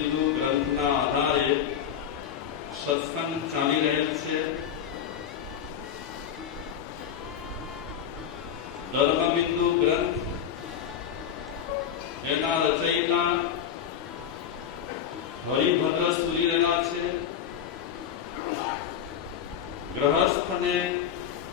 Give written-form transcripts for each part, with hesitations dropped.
ધર્મબિંદુ ગ્રંથના આધારે સત્સંગ ચાલી રહેલ છે. ધર્મબિંદુ ગ્રંથ એના રચયિતા હરિભદ્ર સુરીરેલા છે. ગ્રહસ્થને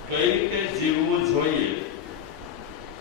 કઈ રીતે જીવવું જોઈએ,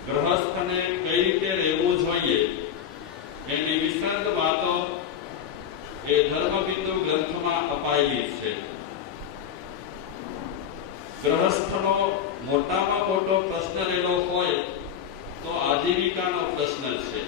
ગ્રહસ્થને કઈ રીતે રહેવું જોઈએ એની વિસ્તૃત વાતો એ ધર્મબિંદુ ગ્રંથમાં અપાયેલી છે. ગ્રહસ્થનો મોટામાં મોટો પ્રશ્ન રહેલો હોય તો આજીવિકાનો પ્રશ્ન છે.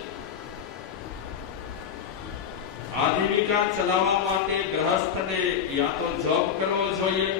આજીવિકા ચલાવવા માટે ગ્રહસ્થને યા તો જોબ કરવો જોઈએ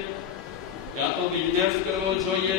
યા તો બિઝનેસ કરવો જોઈએ.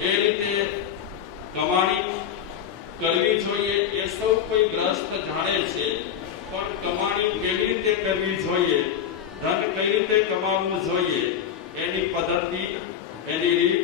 એ રીતે કમાણી કરવી જોઈએ એ સૌ કોઈ ગ્રહસ્થ જાણે છે. પણ કમાણી કેવી રીતે કરવી જોઈએ, ધન કઈ રીતે કમાવવું જોઈએ એની પદ્ધતિ, એની રીત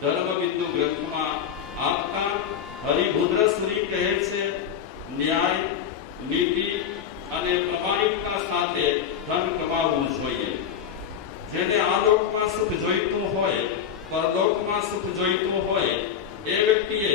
ધર્મબિંદુ ગ્રંથમાં આપતા હરિભદ્ર સુરી કહે છે, ન્યાય, નીતિ અને પ્રમાણિકતા સાથે ધન કમાવવું જોઈએ. જેને આ લોકમાં સુખ જોઈતું હોય, પરલોકમાં સુખ જોઈતું હોય, એ વ્યક્તિએ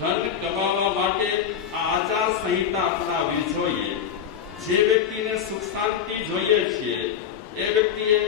ધન કમાવા માટે આ આચાર સંહિતા અપનાવવી જોઈએ. જે વ્યક્તિને સુખ શાંતિ જોઈએ છે એ વ્યક્તિએ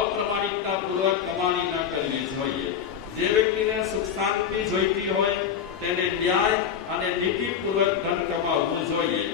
અપ્રમાણિકતા પૂર્વક કમાણી ન કરવી જોઈએ. જે વ્યક્તિને સુખ શાંતિ જોઈતી હોય તેને ન્યાય અને નીતિ પૂર્વક ધન કમાવવું જોઈએ.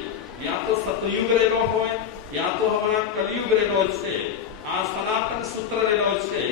યા તો સતયુગ રહેલો હોય યા તો હમણાં કલયુગ રહેલો છે. આ સનાતન સૂત્ર રહેલો છે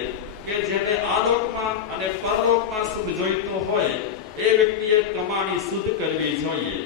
કે જેને આલોકમાં અને પરલોકમાં સુખ જોઈતું હોય એ વ્યક્તિએ કમાણી શુદ્ધ કરવી જોઈએ,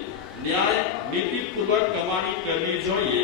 ન્યાય નીતિપૂર્વક કમાણી કરવી જોઈએ.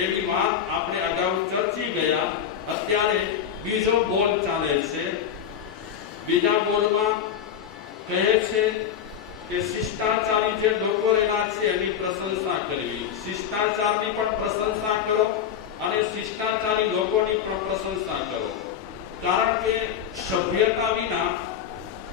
એવી વાત આપણે અગાઉ ચર્ચી ગયા. અત્યારે બીજો બોલ ચાલે છે. બીજા બોલમાં કહે છે કે શિષ્ટાચારી જે લોકો રહેલા છે એની પ્રશંસા કરવી. શિષ્ટાચારની પણ પ્રશંસા કરો અને શિષ્ટાચારી લોકોની પણ પ્રશંસા કરો. કારણ કે સભ્યતા વિના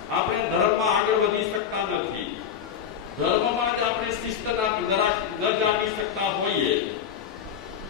આપણે ધર્મમાં આગળ વધી શકતા નથી. ધર્મમાં જ આપણે શિસ્તતા ન જાણી શકતા હોઈએ,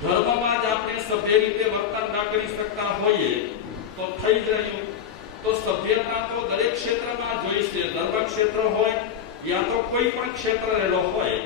ધર્મમાં જ આપણે સભ્ય રીતે વર્તન ન કરી શકતા હોઈએ તો થઈ જ રહ્યું. તો સભ્યતા તો દરેક ક્ષેત્રમાં જોઈશે. ધર્મ ક્ષેત્ર હોય યા તો કોઈ પણ ક્ષેત્ર રહેલો હોય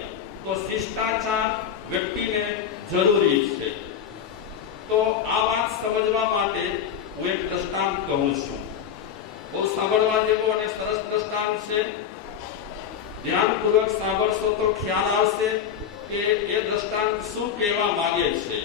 તો શિષ્ટાચાર વ્યક્તિને જરૂરી છે. તો આ વાત સમજવા માટે હું એક દ્રષ્ટાંત કહું છું. બહુ સાંભળવા જેવું અને સરસ દ્રષ્ટાંત છે. ધ્યાનપૂર્વક સાંભળશો તો ખ્યાલ આવશે કે એ દ્રષ્ટાંત શું કહેવા માંગે છે.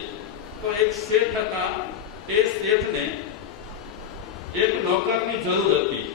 તો એક શેઠ હતા. એ શેઠને એક નોકરની જરૂર હતી.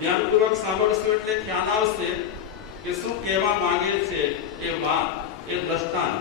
ધ્યાનપૂર્વક સાંભળશો એટલે ખ્યાલ આવશે કે શું કહેવા માંગે છે એ વાત, એ દ્રષ્ટાંત.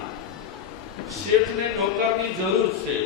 શેઠને નોકરની જરૂર છે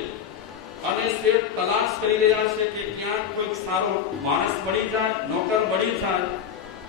અને શેઠ તલાશ કરી રહ્યા છે કે ક્યાંક કોઈ સારો માણસ મળી જાય, નોકર મળી જાય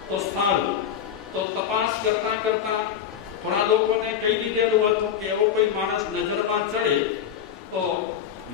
તો સારું. તો તપાસ કરતા કરતા થોડા લોકોને કહી દીધેલું હતું કે એવો કોઈ માણસ નજરમાં ચડે તો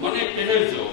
મને કહેજો.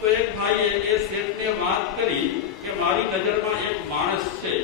તો એક ભાઈએ એ શેઠને વાત કરી કે મારી નજરમાં એક માણસ છે,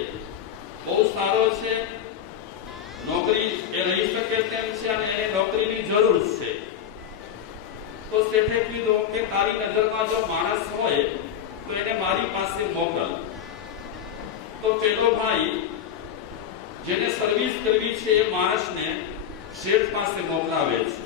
બહુ સારો છે, નોકરી એ રહી શકે તેમ છે અને એને નોકરીની જરૂર છે. તો શેઠે કીધું કે તારી નજરમાં જો માણસ હોય તો એને મારી પાસે મોકલ. તો પેલો ભાઈ જેને સર્વિસ કરવી છે એ માણસને શેઠ પાસે મોકલાવે છે.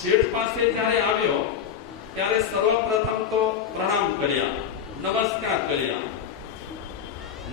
શેઠ પાસે જ્યારે આવ્યો ત્યારે સર્વપ્રથમ તો પ્રણામ કર્યા, નમસ્કાર કર્યા.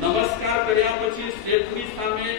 નમસ્કાર કર્યા પછી શેઠની સામે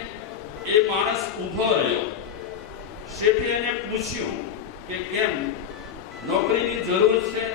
એ માણસ ઊભો રહ્યો. શેઠે એને પૂછ્યું કે કેમ, નોકરીની જરૂર છે?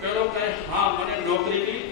પેલો કહે હા, મને નોકરીની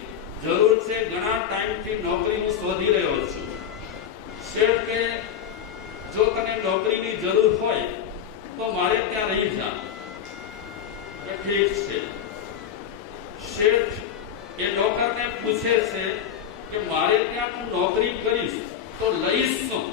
જરૂર છે, ઘણા ટાઈમથી નોકરી હું શોધી રહ્યો છું. શેઠ કે જો તને નોકરીની જરૂર હોય તો મારે ત્યાં રહી જા. ઠીક છે. શેઠ એ નોકરને પૂછે છે કે મારે ત્યાં તું નોકરી કરીશ તો લઈશ શું?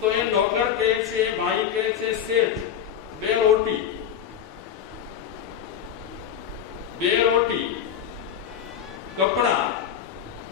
તો એ નોકર કહે છે, ભાઈ કહે છે, શેઠ 2 રોટી, 2 રોટી, કપડા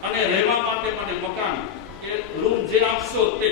અને રહેવા માટે મને મકાન કે રૂમ જે આપશો તે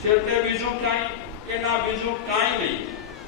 શેઠે બીજું કાંઈ એના બીજું કાંઈ નહીં,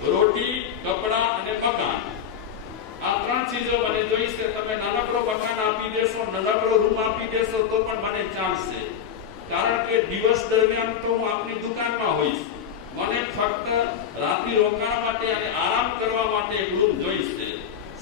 રોટી, કપડા અને મકાન, આ ત્રણ ચીજો મને જોઈશે. તમે નાનકડો મકાન આપી દેશો, નાનકડો રૂમ આપી દેશો તો પણ મને ચાલશે, કારણ કે દિવસ દરમિયાન તો હું આપની દુકાનમાં હોઈશ. મને ફક્ત રાત્રિ રોકાણ માટે અને આરામ કરવા માટે એક રૂમ જોઈશે.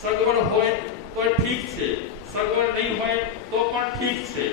સગવડ હોય તો ઠીક છે, સગવડ નહીં હોય તો પણ ઠીક છે.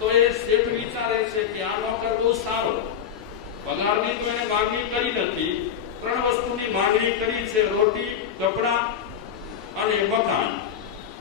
તો એ શેઠ વિચારે છે કે આ નોકર બહુ સારો, પગારની તો એને માંગણી કરી નથી, ત્રણ વસ્તુની માંગણી કરી છે, રોટી, કપડા અને મકાન.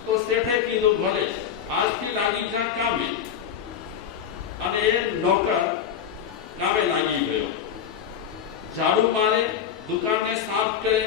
તો શેઠે કીધું ભલે આજથી લાગી જા કામે. અને એ નોકર કામે લાગી ગયો. ઝાડુ મારે, દુકાનને સાફ કરે,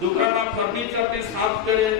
દુકાનના ફર્નિચરને સાફ કરે,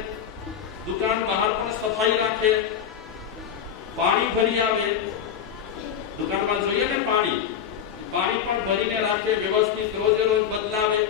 દુકાન બહાર પણ સફાઈ રાખે, પાણી ભરી આવે. દુકાનમાં જોઈએ ને પાણી પણ ભરીને રાખે, વ્યવસ્થિત રોજે રોજ બદલાવે.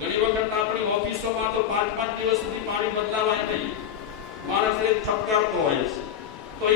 ઘણી વખત આપણી ઓફિસોમાં તો 5-5 દિવસ સુધી પાણી બદલાવાય નહીં, માણસ એ ઠપકારતો હોય છે. તો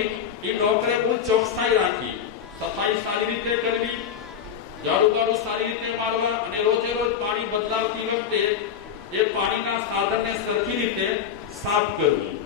એ નોકરે બહુ ચોકસાઈ રાખી, સફાઈ સારી રીતે કરવી, ઝાડુ સારી રીતે મારવા અને રોજે રોજ પાણી બદલાવતી વખતે એ પાણીના સાધનને સરખી રીતે સાફ કરવું.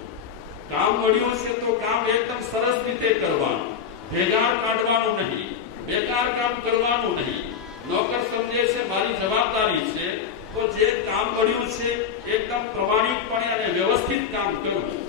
કામ મળ્યું છે તો કામ એકદમ સરસ રીતે કરવાનું, ભેગાર કાઢવાનું નહીં, બેકાર કામ કરવાનું નહીં. નોકર સમજે છે મારી જવાબદારી છે, તો જે કામ મળ્યું છે એકદમ પ્રમાણિકપણે અને વ્યવસ્થિત કામ કરવું.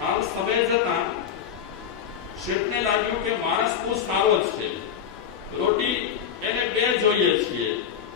આમ સમય જતા શેઠને લાગ્યું કે માણસ બહુ સારો છે. રોટી એને 2 જોઈએ છીએ,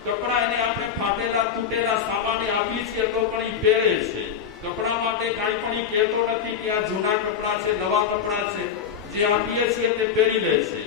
કપડા એને આપણે ફાટેલા તૂટેલા સામાન્ય આપી છે તો પણ એ પહેરે છે. કપડા માટે કાંઈ પણ કહેતો નથી કે આ જૂના કપડા છે, નવા કપડા છે, જે આપીએ છીએ તે પહેરી લે છે.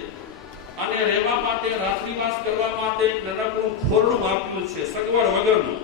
અને રહેવા માટે, રાત્રિવાસ કરવા માટે નાનકડું ખોરડું આપ્યું છે, સગવડ વગરનું.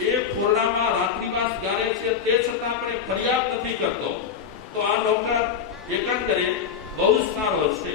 એ ખોરડામાં રાત્રિવાસ ગારે છે, તે છતાં આપણે ફરિયાદ નથી કરતો. તો આ નોકર એકંદરે બહુ સારો છે.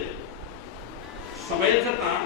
સમય જતા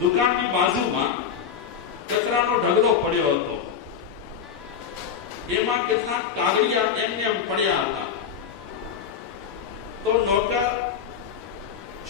દુકાનની બાજુમાં કચરાનો ઢગલો પડ્યો હતો. એમાં કેટલાક કાગળિયા એમને એમ પડ્યા હતા. તો નોકર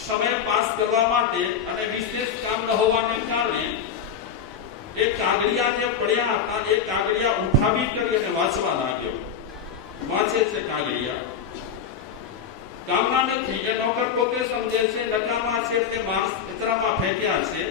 સમય પાસ કરવા માટે અને વિશેષ કામ ન હોવાને કારણે એ કાગળિયા જે પડ્યા હતા એ કાગળિયા ઉઠાવી કરી અને વાંચવા લાગ્યો. વાંચે છે કાગળિયા, કામના નથી. એ નોકર પોતે સમજે છે નકામા છે, તે માણસ કચરામાં ફેંક્યા છે.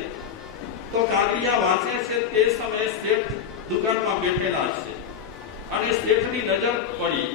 તો કાગળિયા વાંચે છે તે સમયે શેઠ દુકાનમાં બેઠેલા છે અને શેઠની નજર પડી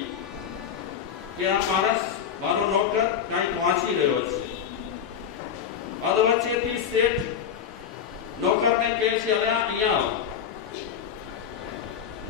કે આ માણસ, મારો નોકર કંઈક વાંચી રહ્યો છે. અધવચ્ચેથી શેઠ નોકરને કહે છે, અરે અહીંયા આવો.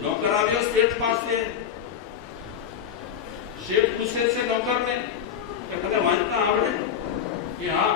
નોકર આવ્યો શેઠ પાસે. શેઠ પૂછે છે નોકરને કે તને વાંચતા આવડે? કે હા,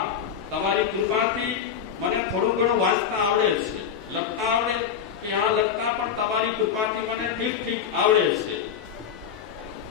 તમારી કૃપાથી મને થોડું ઘણું વાંચતા આવડે છે. લખતા આવડે? કે હા, લખતા પણ તમારી કૃપાથી મને ઠીક આવડે છે.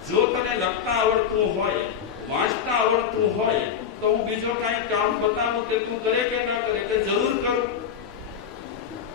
જો તને લખતા આવડતું હોય, વાંચતા આવડતું હોય તો હું બીજો કાંઈ કામ બતાવું કે તું કરે કે ના કરે? કે જરૂર કરું.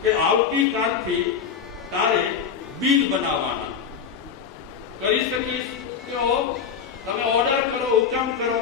કે આવતીકાલથી તારે બિલ બનાવવાના. કરી શકીશ? કે તમે ઓર્ડર કરો, હુકમ કરો.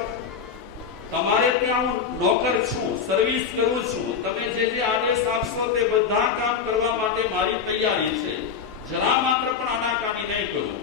તમારે ત્યાં હું નોકર છું, સર્વિસ કરું છું. તમે જે આદેશ આપશો તે બધા કામ કરવા માટે મારી તૈયારી છે. જરા માત્ર પણ આનાકાની નહીં કરું.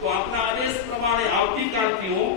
તો આપના આદેશ પ્રમાણે આવતીકાલથી હું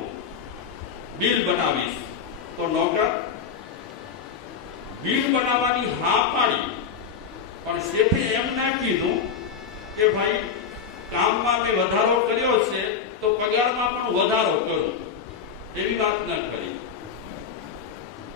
બિલ બનાવીશ. તો નોકર બિલ બનાવવાની હા પાડી. પણ શેઠે એમ ના કીધું કે ભાઈ કામમાં મેં વધારો કર્યો છે તો પગારમાં પણ વધારો કરું. એવી વાત ન કરી.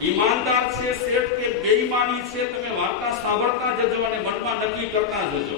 ઈમાનદાર છે શેઠ કે બેઈમાની છે, તમે વાર્તા સાંભળતા જજો અને મનમાં નક્કી કરતા જજો.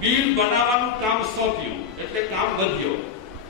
બિલ બનાવવાનું કામ સોંપ્યું એટલે કામ વધ્યો.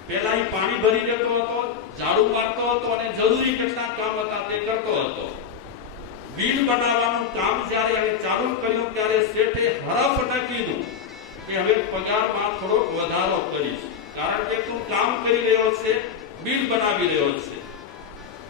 પહેલા એ પાણી ભરી દેતો હતો, ઝાડુ મારતો હતો અને જરૂરી કેટલાક કામ હતા તે કરતો હતો. બિલ બનાવવાનું કામ જ્યારે હવે ચાલુ કર્યું ત્યારે શેઠે હરફ ન કીધું કે હવે પગારમાં થોડોક વધારો કરીશ, કારણ કે તું કામ કરી રહ્યો છે, બિલ બનાવી રહ્યો છે.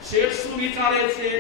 શેઠ શું વિચારે છે?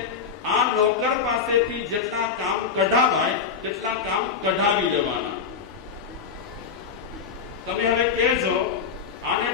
આ નોકર પાસેથી જેટલા કામ કઢાવાય તેટલા કામ કઢાવી લેવાના. તમે હવે કહેજો આને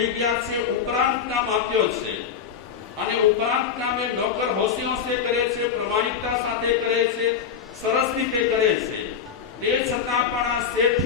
થઈ ગયા છે, ઉપરાંત કામ આપ્યો છે અને ઉપરાંત કામ એ નોકર હોશિયો સે કરે છે, પ્રમાણિકતા સાથે કરે છે, સરસ રીતે કરે છે, તે છતાં પણ આ શેઠ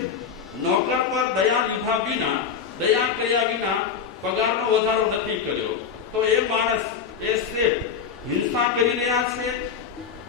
નોકર પર દયા લીધા વિના, દયા કર્યા વિના પગારનો વધારો નથી કર્યો. તો એ માણસ, એ શેઠ હિંસા કરી રહ્યા છે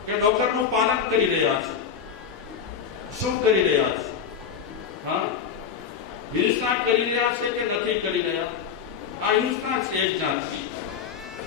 કે નોકરનું પાલન કરી રહ્યા છે? શું કરી રહ્યા છે? હા, હિંસા કરી રહ્યા છે કે નથી કરી રહ્યા? આ હિંસા છે એક જાતની.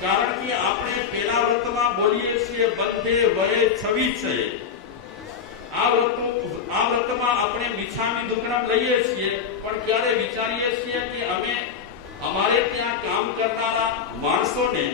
કારણ કે આપણે પેલા વ્રતમાં બોલીએ છીએ બંધે વયે છવી છે. આ વ્રતમાં આપણે મિચ્છામી દુક્કડમ લઈએ છીએ, પણ ક્યારે વિચારીએ છીએ કે અમે અમારે ત્યાં કામ કરનારા માણસોને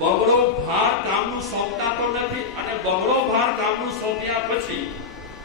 બગડો ભાર કામનું સોંપતા તો નથી, અને બગડો ભાર કામનું સોંપ્યા પછી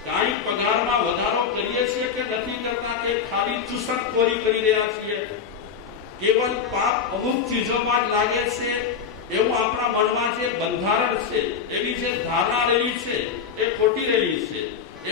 કાંઈ પગારમાં વધારો કરીએ છીએ કે નથી કરતા, કે ખાલી ચૂસણખોરી કરી રહ્યા છીએ? કેવલ પાપ અમુક ચીજોમાં જ લાગે છે એવું આપણા મનમાં જે બંધારણ છે, એવી જે ધારણા રહેલી છે, એ ખોટી રહેલી છે.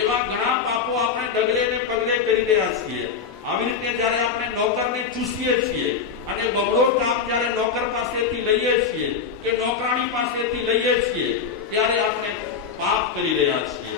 એવા ઘણા પાપો આપણે ડગલે ને પગલે કરી રહ્યા છીએ. આવી રીતે જ્યારે આપણે નોકરને ચૂસીએ છીએ અને બગડો કામ જ્યારે નોકર પાસેથી લઈએ છીએ કે નોકરાણી પાસેથી લઈએ છીએ, ત્યારે આપણે પાપ કરી રહ્યા છીએ,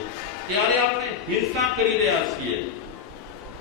ત્યારે આપણે હિંસા કરી રહ્યા છીએ.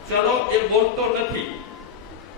ચલો, એ બોલતો નથી,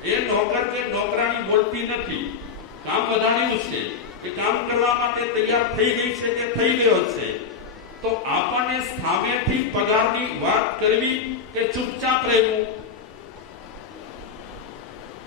એ નોકર કે નોકરાણી બોલતી નથી, કામ વધાર્યું છે કે કામ કરવા માટે તૈયાર થઈ ગઈ છે કે થઈ ગયો છે, તો આપણને સામેથી પગારની વાત કરવી કે ચૂપચાપ રહેવું?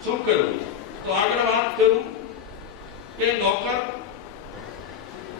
શું કરવું? તો આગળ વાત કરું કે નોકર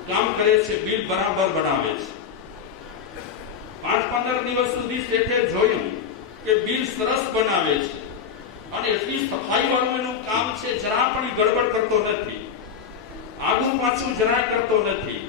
કામ કરે છે, બિલ બરાબર બનાવે છે. 5-15 દિવસ સુધી શેઠે જોયું કે બિલ સરસ બનાવે છે અને એટલી સફાઈ વાળું એનું કામ છે, જરા પણ ગડબડ કરતો નથી, આગું પાછું જરા કરતો નથી.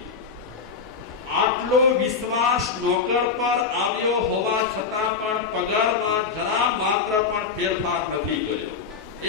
આટલો વિશ્વાસ નોકર પર આવ્યો હોવા છતાં પણ પગારમાં જરા માત્ર પણ ફેરફાર નથી કર્યો.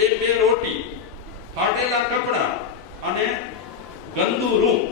એક બે રોટી, ફાટેલા કપડા અને ગંદુ રૂમ.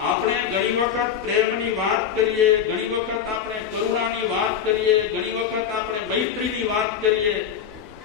આપણે ઘણી વખત પ્રેમની વાત કરીએ, ઘણી વખત આપણે કરુણાની વાત કરીએ, ઘણી વખત આપણે મૈત્રીની વાત કરીએ,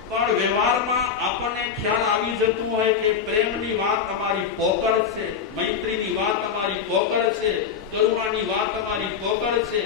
પણ વ્યવહારમાં આપણને ખ્યાલ આવી જતું હોય કે પ્રેમની વાત અમારી પોકળ છે, મૈત્રીની વાત અમારી પોકળ છે, કરુણાની વાત અમારી પોકળ છે.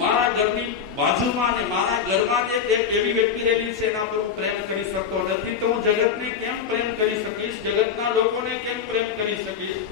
મારા ઘરની બાજુમાં ને મારા ઘરમાં જે એક એવી વ્યક્તિ રહેલી છે, એના પર હું પ્રેમ કરી શકતો નથી, તો હું જગતને કેમ પ્રેમ કરી શકીશ? જગતના લોકોને કેમ પ્રેમ કરી શકીશ?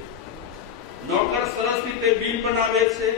નોકર સરસ રીતે બિલ બનાવે છે,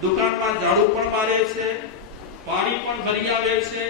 દુકાનમાં ઝાડુ પણ મારે છે, પાણી પણ ભરી આવે છે,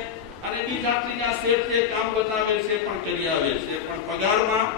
અને બીજા ત્રીજા શેઠે કામ બતાવે છે પણ કરી આવે છે, પણ પગારમાં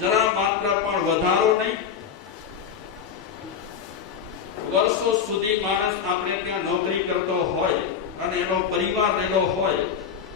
જરા માત્ર પણ વધારો નહીં. વર્ષો સુધી માણસ આપણે ત્યાં નોકરી કરતો હોય અને એનો પરિવાર રહેલો હોય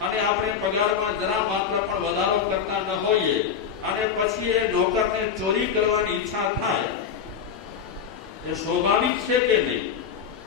અને આપણે પગારમાં જરા માત્ર પણ વધારો કરતા ન હોઈએ, અને પછી એ નોકરને ચોરી કરવાની ઈચ્છા થાય, એ સ્વાભાવિક છે કે નહીં?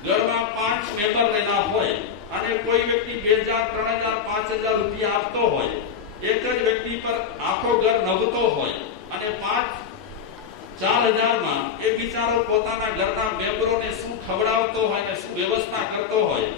ઘરમાં 5 મેમ્બર રહેલા હોય અને કોઈ વ્યક્તિ 2000, 3000, 5000 રૂપિયા આપતો હોય, એક જ વ્યક્તિ પર આખો ઘર નભતો હોય અને 5-4000 માં એ બિચારો પોતાના ઘરના મેમ્બરોને શું ખવડાવતો હોય ને શું વ્યવસ્થા કરતો હોય.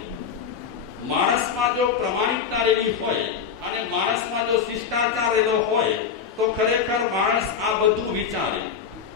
માણસમાં જો પ્રમાણિકતા રહેલી હોય અને માણસમાં જો શિષ્ટાચાર રહેલો હોય, તો ખરેખર માણસ આ બધું વિચારે,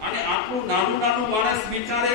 અને આટલું નાનું માણસ વિચારે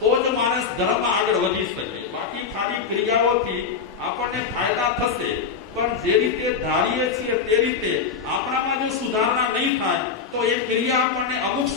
તો જ માણસ ધર્મમાં આગળ વધી શકે. બાકી ખાલી ક્રિયાઓથી આપણને ફાયદા થશે, પણ જે રીતે ધારીએ છીએ તે રીતે આપણામાં જો સુધારણા નહીં થાય તો એ ક્રિયા આપણને અમુક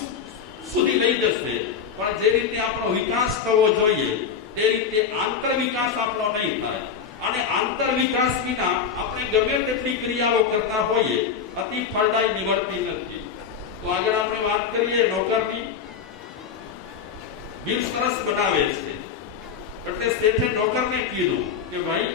સુધી લઈ જશે, પણ જે રીતે આપણો વિકાસ થવો જોઈએ તે રીતે આંતર વિકાસ આપણો નહીં થાય. અને આંતર વિકાસ વિના આપણે ગમે તેટલી ક્રિયાઓ કરતા હોઈએ, અતિ ફળદાયી નીવડતી નથી. તો આગળ આપણે વાત કરીએ નોકરની. બિલ સરસ બનાવે છે એટલે શેઠે નોકરને કીધું કે ભાઈ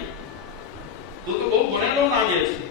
તું તો બહુ ભણેલો લાગે છે,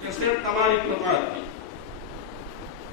કે શેઠ તમારી કૃપાથી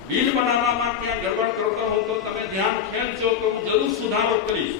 બિલ બનાવવામાં ક્યાં ગડબડ કરતો હોઉં તો તમે ધ્યાન ખેંચજો, તો હું જરૂર સુધારો કરીશ.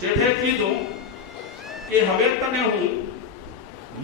શેઠે કીધું કે હવે તને હું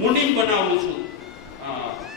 મુનિમ બનાવું છું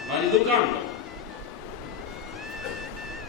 મારી દુકાનમાં.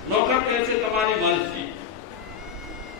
નોકર કહે છે તમારી મરજી.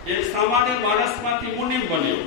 એક સામાન્ય માણસમાંથી મુનિમ બન્યો.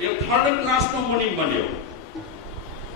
એ થર્ડ ક્લાસનો મુનિ બન્યો.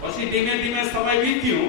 પછી ધીમે ધીમે સમય વીત્યો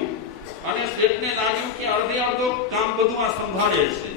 અને શેઠને લાગ્યું કે અડધો કામ બધું આ સંભાળે છે.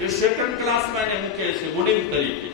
એ સેકન્ડ ક્લાસમાં એને મૂકે છે મુનિ તરીકે.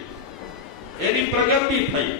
એની પ્રગતિ થઈ,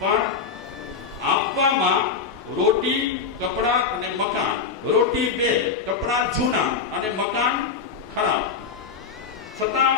પણ આપવામાં રોટી, કપડા અને મકાન. રોટી 2, કપડા જૂના અને મકાન ખરાબ. છતાં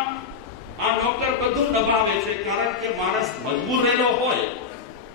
આ નોકર બધું દબાવે છે, કારણ કે માણસ મજબૂર રહેલો હોય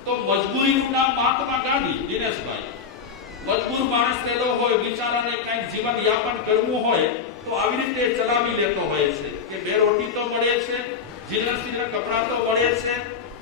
તો મજબૂરીનું નામ મહાત્મા ગાંધી. દિનેશભાઈ, મજબૂર માણસ રહેલો હોય, બિચારાને કંઈક જીવન યાપન કરવું હોય તો આવી રીતે ચલાવી લેતો હોય છે કે 2 રોટી તો મળે છે, જીર્ણ કપડા તો મળે છે,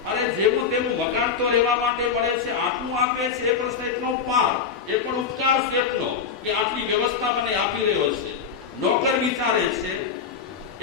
અને જેવું તેવું મકાન તો રહેવા માટે મળે છે. આટલું આપે છે એ પણ શેઠનો પાર, એ પણ ઉપકાર શેઠનો કે આટલી વ્યવસ્થા મને આપી રહ્યો છે. નોકર વિચારે છે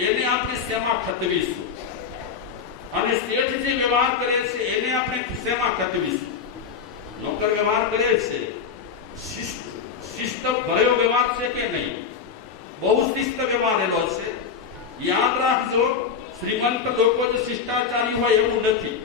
એને આપણે શેમાં ખતવીશું, અને શેઠ જે વ્યવહાર કરે છે એને આપણે શેમાં ખતવીશું. નોકર વ્યવહાર કરે છે શિસ્ત ભર્યો વ્યવહાર છે કે નહીં? બહુ શિસ્ત વ્યવહાર એલો છે. યાદ રાખજો, શ્રીમંત લોકો જ શિષ્ટાચારી હોય એવું નથી.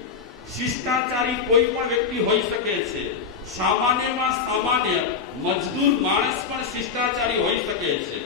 શિષ્ટાચારી કોઈ પણ વ્યક્તિ હોઈ શકે છે. સામાન્યમાં સામાન્ય મજદૂર માણસ પણ શિષ્ટાચારી હોઈ શકે છે.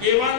કેવળ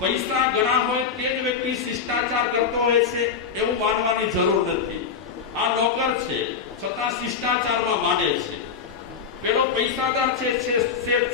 પૈસા ઘણા હોય તે જ વ્યક્તિ શિષ્ટાચાર કરતો હોય છે એવું માનવાની જરૂર નથી. આ નોકર છે છતાં શિષ્ટાચારમાં માને છે. પેલો પૈસાદાર છે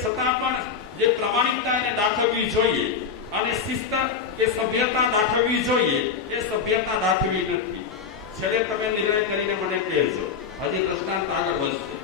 છતાં પણ જે પ્રમાણિકતા એને દાખવવી જોઈએ અને શિસ્ત કે સભ્યતા દાખવવી જોઈએ એ સભ્યતા દાખવી નથી. છેલ્લે તમે નિર્ણય કરીને મને કહેજો. હજી દ્રષ્ટાંત આગળ વધશે.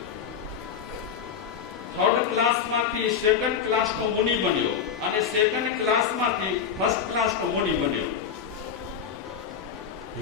થર્ડ ક્લાસમાંથી સેકન્ડ ક્લાસનો મુનિ બન્યો અને સેકન્ડ ક્લાસમાંથી ફર્સ્ટ ક્લાસનો મુનિ બન્યો.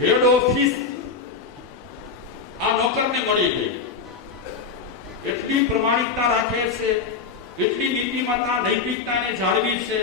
હેડ ઓફિસ આ નોકરને મળી ગઈ. એટલી પ્રમાણિકતા રાખે છે, એટલી નીતિમત્તા નૈતિકતાને જાળવી છે,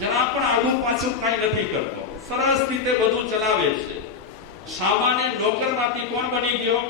જરા પણ આગળ પાછું કાંઈ નથી કરતો. સરસ રીતે બધું ચલાવે છે. સામાન્ય નોકરમાંથી કોણ બની ગયો?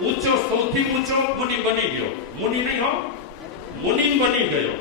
ઊંચો, સૌથી ઊંચો મુનિ બની ગયો. મુનિ નહીં હો, મુનિ બની ગયો.